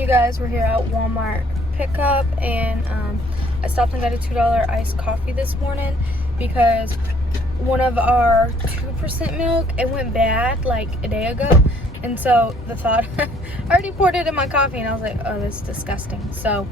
you guys, we're here at Walmart pickup, and I stopped and got a $2 iced coffee this morning because one of our 2% milk, it went bad like a day ago, and so the thought I already poured it in my coffee and I was like, oh, this is disgusting. So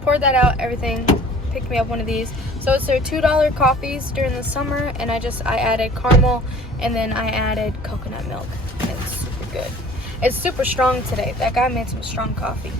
poured that out, everything, picked me up one of these. So it's their $2 coffees during the summer, and I added caramel and then I added coconut milk. It's super good. It's super strong today. That guy made some strong coffee.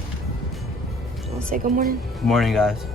So let's say good morning. Good morning, guys.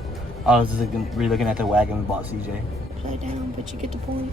I was just re-looking at the wagon we bought CJ. Play down, but you get the point.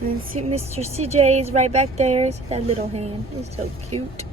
And then see Mr. CJ is right back there. See that little hand. It's so cute.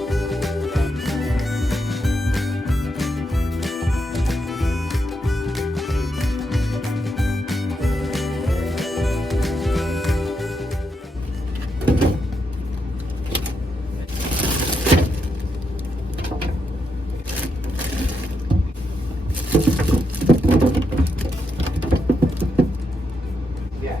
Yeah.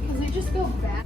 Because they just go back.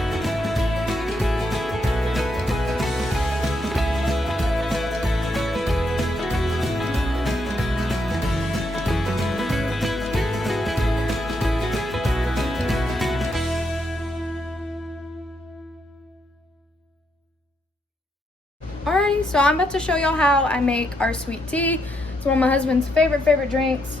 Alrighty, so I'm about to show y'all how I make our sweet tea. It's one of my husband's favorite drinks.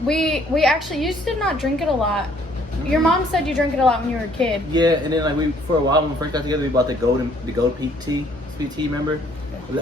We actually used to not drink it a lot. Your mom said you drank it a lot when you were a kid. Yeah, and then like for a while when we first got together, we bought the gold peak tea, sweet tea. Remember?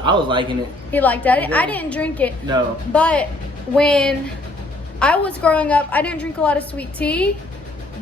I was liking it. He liked that. I didn't drink it. No. But when I was growing up, I didn't drink a lot of sweet tea,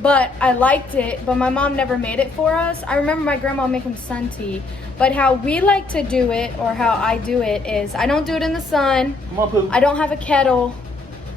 but I liked it. But my mom never made it for us. I remember my grandma making sun tea. But how we like to do it, or how I do it, is I don't do it in the sun. Come on, Pooh. I don't have a kettle,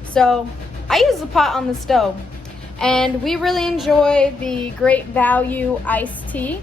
so I use the pot on the stove. And we really enjoy the Great Value iced tea.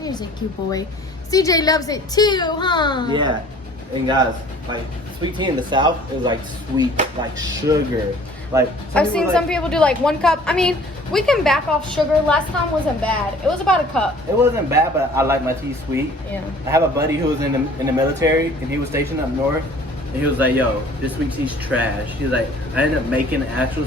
Here's a cute boy. CJ loves it too, huh? Yeah, and guys, like sweet tea in the South is like sweet, like sugar. Like I've seen some people do like 1 cup. I mean, we can back off sugar. Last time wasn't bad. It was about a cup. It wasn't bad, but I like my tea sweet. Yeah. I have a buddy who was in the military, and he was stationed up north. And he was like, yo, this sweet tea's trash. He was like, I ended up making actual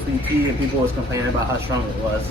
sweet tea, and people was complaining about how strong it was.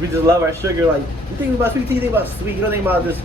We just love our sugar. Like, you think about sweet tea, you think about sweet. You don't think about just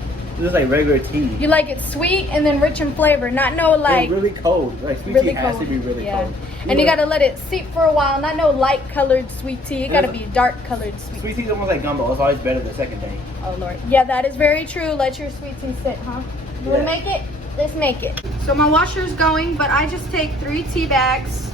like regular tea. You like it sweet and then rich in flavor, not no like it's really cold. Like sweet really tea has cold. to be really cold. And you gotta let it steep for a while. Not no light colored sweet tea. It gotta be dark colored sweet tea. Sweet tea's almost like gumbo. It's always better the second day. Oh Lord. Yeah, that is very true. Let your sweet tea sit, huh? You wanna make it? Let's make it. So my washer's going, but I just take 3 tea bags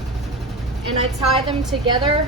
and I tie them together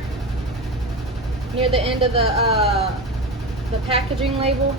near the end of the packaging label.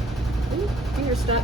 Ooh, finger stuck.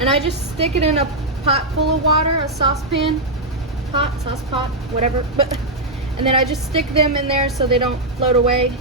And I just stick it in a pot full of water, a saucepan, sauce pot, whatever. And then I just stick them in there so they don't float away.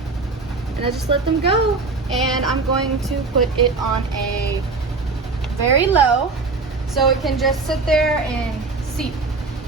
And I just let them go. And I'm going to put it on a very low so it can just sit there and seep.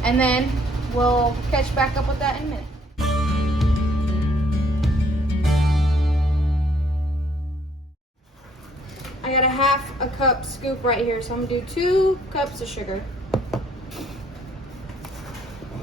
And then we'll catch back up with that in a minute. I got a 1/2 cup scoop right here, so I'm gonna do 2 cups of sugar.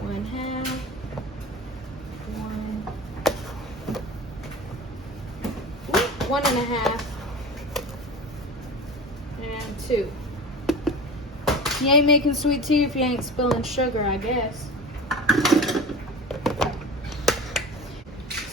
1/2, 1 1/2, and 2. You ain't making sweet tea if you ain't spilling sugar, I guess.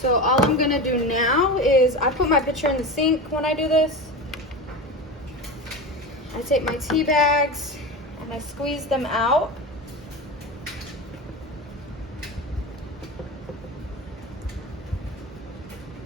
So all I'm gonna do now is I put my pitcher in the sink when I do this. I take my tea bags and I squeeze them out.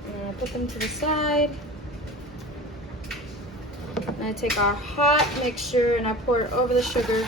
And I put them to the side. And I take our hot mixture and I pour it over the sugar.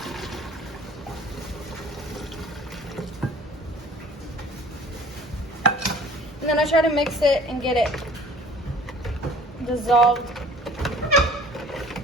And then I try to mix it and get it dissolved.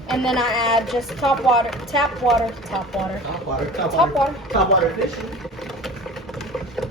And then I add just tap water fishing.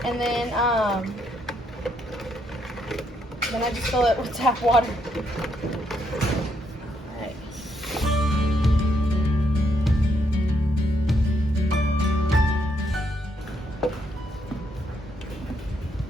And then I just fill it with tap water. Alright.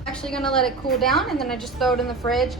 Actually gonna let it cool down and then I just throw it in the fridge.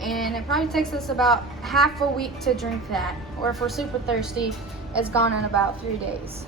And it probably takes us about half a week to drink that. Or if we're super thirsty, it's gone in about 3 days.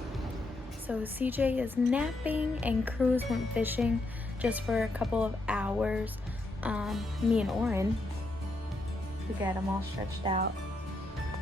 So CJ is napping and Cruz went fishing just for a couple of hours. Me and Oren, we got them all stretched out,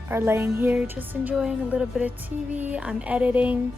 are laying here just enjoying a little bit of TV. I'm editing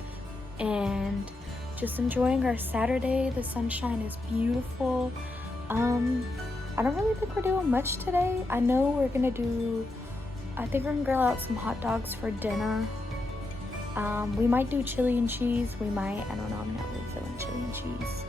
and just enjoying our Saturday. The sunshine is beautiful. I don't really think we're doing much today. I know we're gonna I think we're gonna grill out some hot dogs for dinner. We might do chili and cheese. We might, I don't know, I'm not really feeling chili and cheese.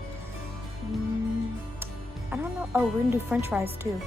I don't know. Oh, we're gonna do french fries too.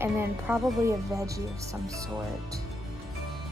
And then probably a veggie of some sort.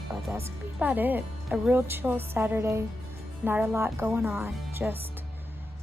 But that's gonna be about it. A real chill Saturday. Not a lot going on. Just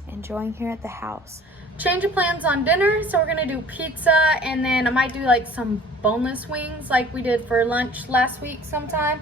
enjoying here at the house. Change of plans on dinner, so we're gonna do pizza and then I might do like some boneless wings like we did for lunch last week sometime.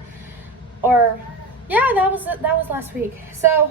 Or yeah, that was last week. So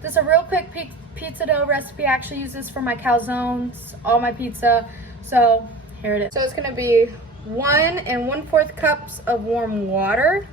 this is a real quick pizza dough recipe. I actually use this for my calzones, all my pizza. So here it is. So it's gonna be 1 1/4 cups of warm water.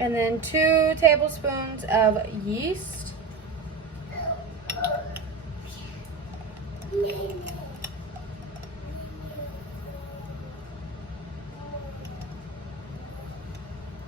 And then 2 tablespoons of yeast.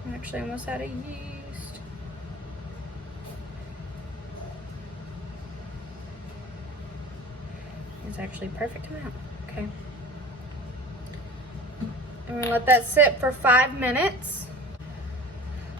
I'm actually almost out of yeast. It's actually perfect amount. Okay. I'm gonna let that sit for 5 minutes.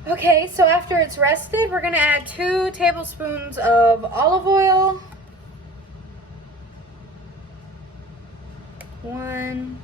Okay, so after it's rested, we're gonna add 2 tablespoons of olive oil. 1,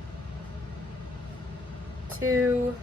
2,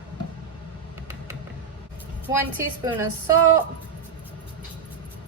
1 teaspoon of salt.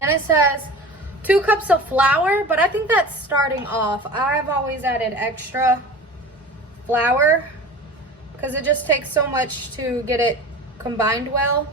And it says 2 cups of flour, but I think that's starting off. I've always added extra flour because it just takes so much to get it combined well.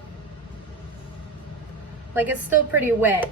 Like, it's still pretty wet.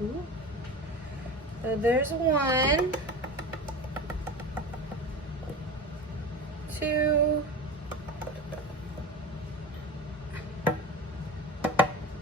Ooh. So there's 1, 2.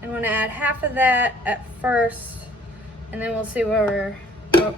I'm gonna add half of that at first, and then we'll see where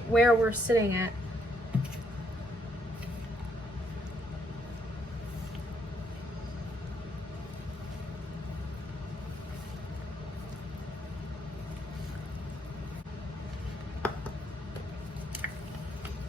we're sitting at.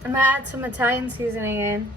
I'm gonna add some Italian seasoning in.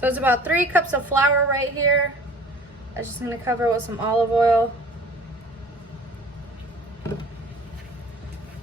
So it's about 3 cups of flour right here. I'm just gonna cover it with some olive oil.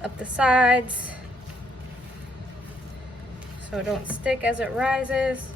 Up the sides, so it don't stick as it rises.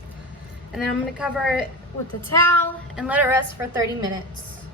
And then I'm gonna cover it with the towel and let it rest for 30 minutes.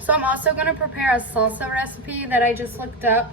So I'm also gonna prepare a salsa recipe that I just looked up.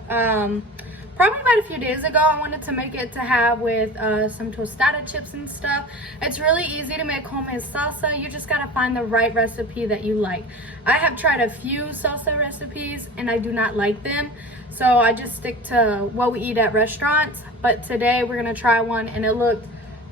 Probably about a few days ago. I wanted to make it to have with some tostada chips and stuff. It's really easy to make homemade salsa. You just gotta find the right recipe that you like. I have tried a few salsa recipes and I do not like them. So I just stick to what we eat at restaurants. But today we're gonna try one and it looked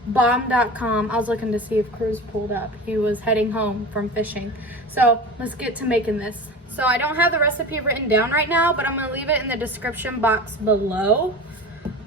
bomb.com. I was looking to see if Cruz pulled up. He was heading home from fishing. So let's get to making this. So I don't have the recipe written down right now, but I'm gonna leave it in the description box below.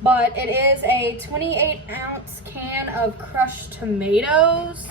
But it is a 28-ounce can of crushed tomatoes.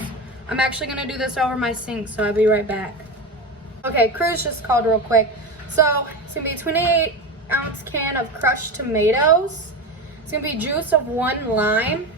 I'm actually gonna do this over my sink, so I'll be right back. Okay, Cruz just called real quick. So it's gonna be a 28-ounce can of crushed tomatoes. It's gonna be juice of 1 lime.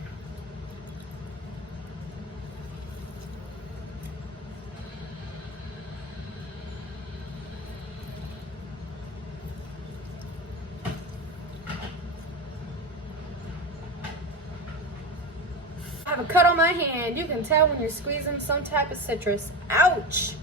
I have a cut on my hand. You can tell when you're squeezing some type of citrus. Ouch.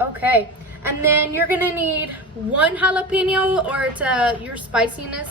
Okay, and then you're gonna need 1 jalapeno, or to your spiciness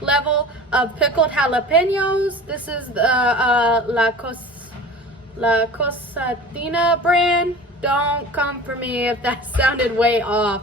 level, of pickled jalapenos. This is the La Cosatina brand. Don't come for me if that sounded way off.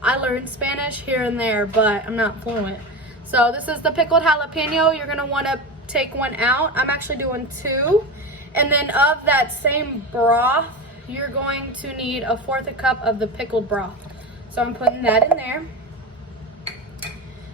I learned Spanish here and there, but I'm not fluent. So this is the pickled jalapeno. You're gonna wanna take 1 out. I'm actually doing 2. And then of that same broth, you're going to need 1/4 cup of the pickled broth. So I'm putting that in there.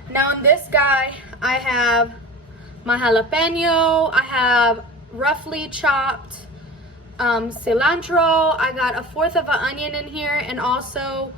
Now in this guy, I have my jalapeno. I have roughly chopped cilantro. I got 1/4 of an onion in here, and also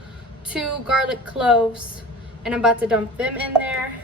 2 garlic cloves. And I'm about to dump them in there.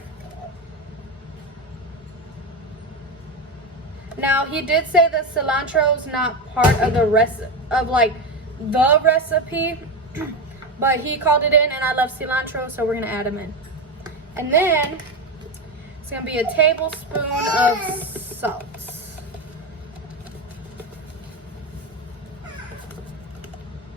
Now he did say that cilantro is not part of the recipe, but he called it in, and I love cilantro, so we're gonna add them in. And then it's gonna be a tablespoon of salt.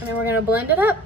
And then we're gonna blend it up.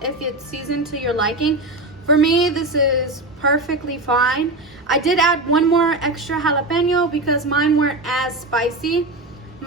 If it's seasoned to your liking. For me, this is perfectly fine. I did add 1 more extra jalapeno because mine weren't as spicy.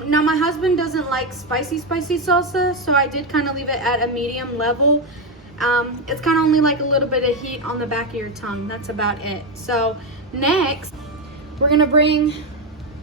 Now my husband doesn't like spicy salsa, so I did kind of leave it at a medium level. It's kind of only like a little bit of heat on the back of your tongue. That's about it. So next, we're gonna bring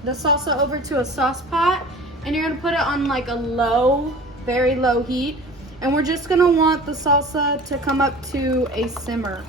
the salsa over to a sauce pot, and you're gonna put it on like a low, very low heat. And we're just gonna want the salsa to come up to a simmer.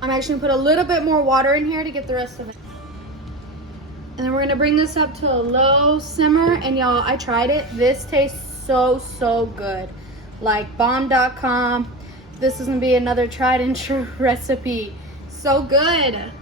I'm actually gonna put a little bit more water in here to get the rest of it. And then we're gonna bring this up to a low simmer. And y'all, I tried it. This tastes so good. Like bomb.com. This is gonna be another tried and true recipe. so good.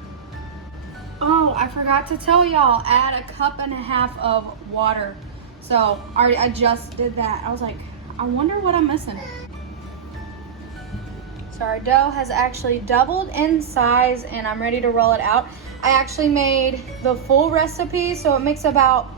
Oh, I forgot to tell y'all, add 1.5 cups of water. So I just did that. I was like, I wonder what I'm missing. So our dough has actually doubled in size and I'm ready to roll it out. I actually made the full recipe, so it makes about,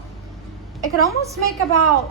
it could almost make about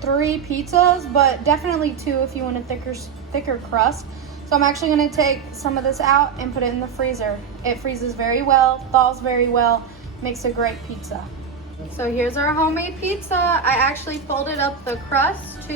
3 pizzas, but definitely 2 if you want a thicker crust. So I'm actually gonna take some of this out and put it in the freezer. It freezes very well, thaws very well, makes a great pizza. So here's our homemade pizza. I actually folded up the crust to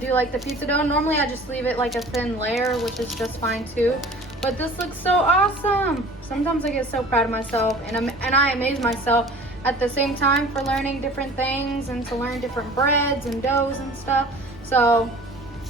do like the pizza dough. Normally I just leave it like a thin layer, which is just fine too. But this looks so awesome. Sometimes I get so proud of myself and I amaze myself at the same time for learning different things and to learn different breads and doughs and stuff. So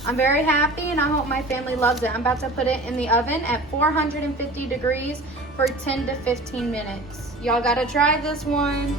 I'm very happy and I hope my family loves it. I'm about to put it in the oven at 450 degrees for 10 to 15 minutes. Y'all gotta try this one.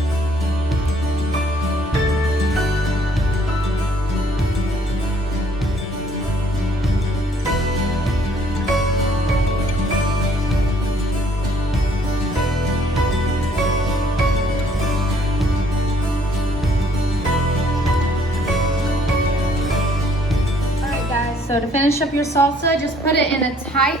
So to finish up your salsa, just put it in a tight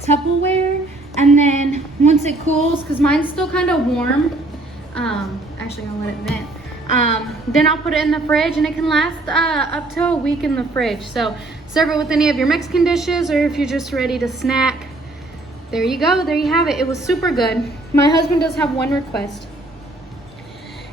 Tupperware, and then once it cools, because mine's still kind of warm, actually I'm gonna let it vent, then I'll put it in the fridge and it can last up to a week in the fridge. So serve it with any of your Mexican dishes, or if you're just ready to snack, there you go, there you have it. It was super good. My husband does have one request.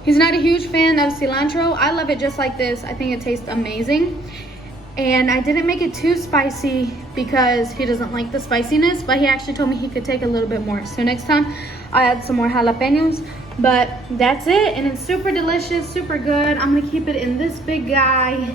He's not a huge fan of cilantro. I love it just like this. I think it tastes amazing. And I didn't make it too spicy because he doesn't like the spiciness, but he actually told me he could take a little bit more. So next time I add some more jalapenos, but that's it. And it's super delicious, super good. I'm gonna keep it in this big guy.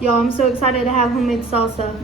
Y'all, I'm so excited to have homemade salsa.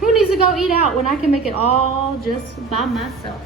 Who needs to go eat out when I can make it all just by myself?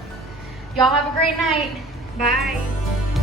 Y'all have a great night. Bye.